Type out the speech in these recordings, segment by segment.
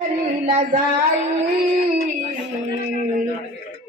पंढरीला जाई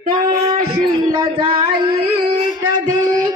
काशीला जाई कधी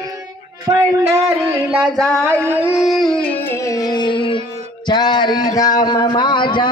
पंढरीला जाई चारी धाम माझ्या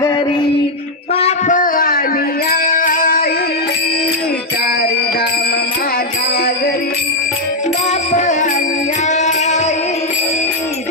घरी बाप आणि आई चारी धाम माझ्या घरी बाप आणि आई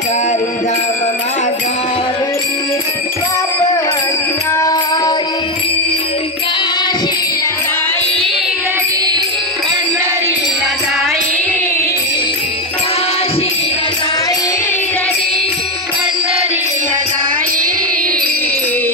चारी धाम माझ्या घरी बाप काशीला जाई कधी पंढरीला जाई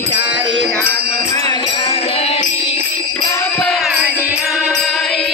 चारी धाम माझ्या घरी बाप आणि आई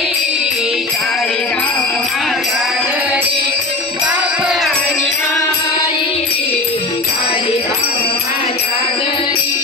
चारी धाम माझ्या घरी बाप आणि आई चारी धाम माझ्या घरी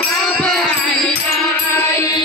बाप आणि आई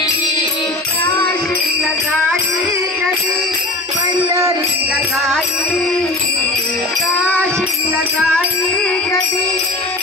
काशीला जाई कधी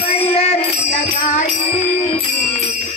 पंढरीला जाई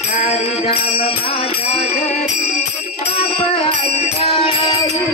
चारी धाम माझ्या घरी बाप आणि आई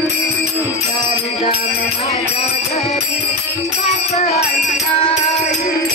चारी धाम माझ्या घरी बाप आणि आई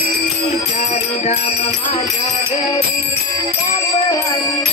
चारी धाम माझ्या घरी बाप आणि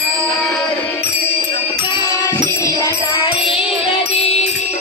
काशीला जाई कधी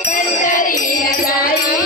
पंढरीला जाई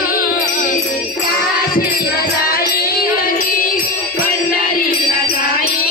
काशीला जाई कधी पंढरीला जाई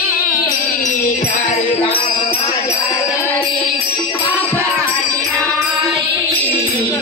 चारी धाम माझ्या घरी बाप आणि आई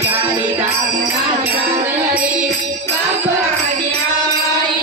चारी धाम माझ्या घरी बाप आणि आई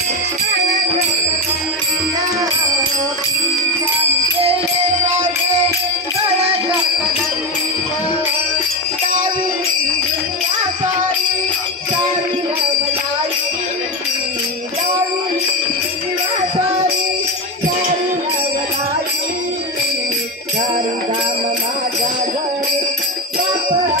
चारी धाम माझ्या घरी बाप आणि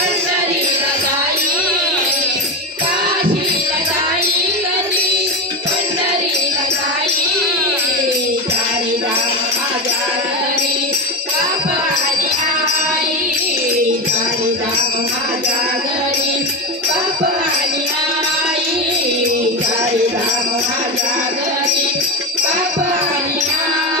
आई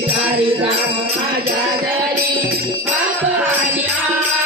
चारी धाम माझ्या घरी बाप आणि आई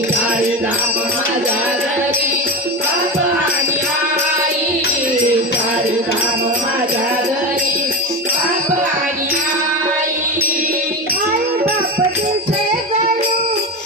चारी धाम माझ्या घरी बाप आणि आई चारी धाम माझ्या घरी बाप आणि आई आई बाप दिसे गयो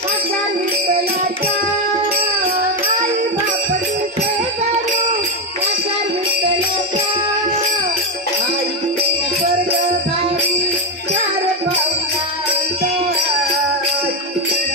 माझ्या विठ्ठलाचा आई बाप दिसे गयो माझ्या विठ्ठलाचा आई स्वर्ग चार पावलांचा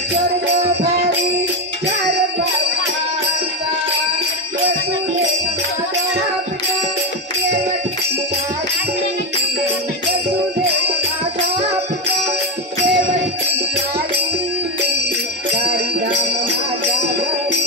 स्वर्ग भारी चार पावलांचा वसुदेव माझा पिता देवकी आई वसुदेव माझा पिता देवकी आई चारी धाम माझ्या घरी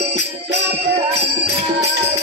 बाप आणि आई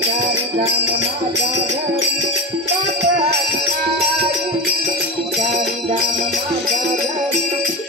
चारी धाम माझ्या घरी बाप आणि आई चारिधाम माझ्या घरी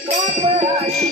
बाप आणि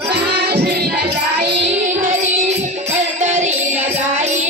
काशीला जाई कधी पंढरीला जाई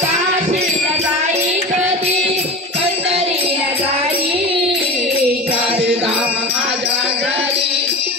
काशीला जाई कधी पंढरीला जाई चारिधाम माझ्या घरी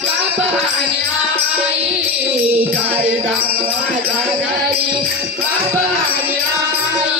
बाप आणि आई चारिधाम माझ्या घरी बाप आणि आई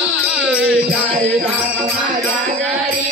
चारिधाम माझ्या घरी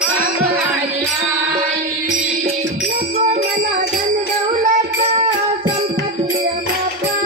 बाप आणि आई नको मला धन दौलत संपत्ती बापा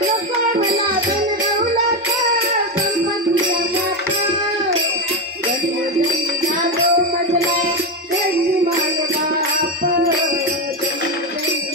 नको मला धन दौलत संपत्ती बापा जन्म झालो मजला त्याची माय बाप जन्म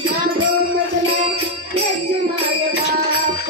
झालो मजला त्याची माय बाप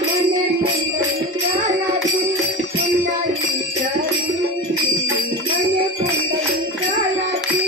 मने पुंडलिकाची पुण्याई करी मने पुंडलिकाची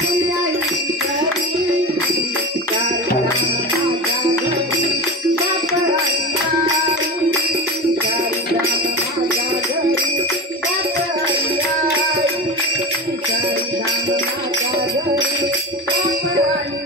पुण्याई करी चारिधाम माझ्या घरी बाप आई चारिधाम माझ्या घरी बाप आई चारिधाम माझ्या घरी बाप आई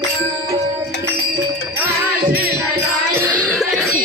काशीला जाई कधी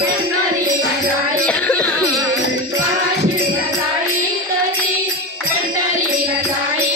पंढरीला जाई काशीला जाई कधी पंढरीला जाई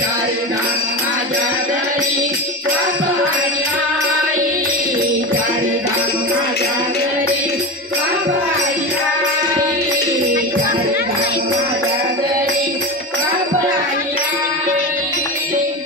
चारिधाम माझ्या घरी बाप आणि आई चारिधाम माझ्या घरी बाप आणि आई चारिधाम माझ्या घरी बाप आणि आई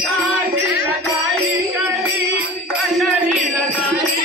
काशीला जाई कधी पंढरीला जाई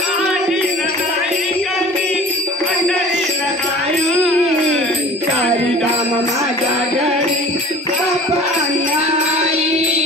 काशीला जाई कधी पंढरीला जाई चारिधाम माझ्या घरी बाप आणि आई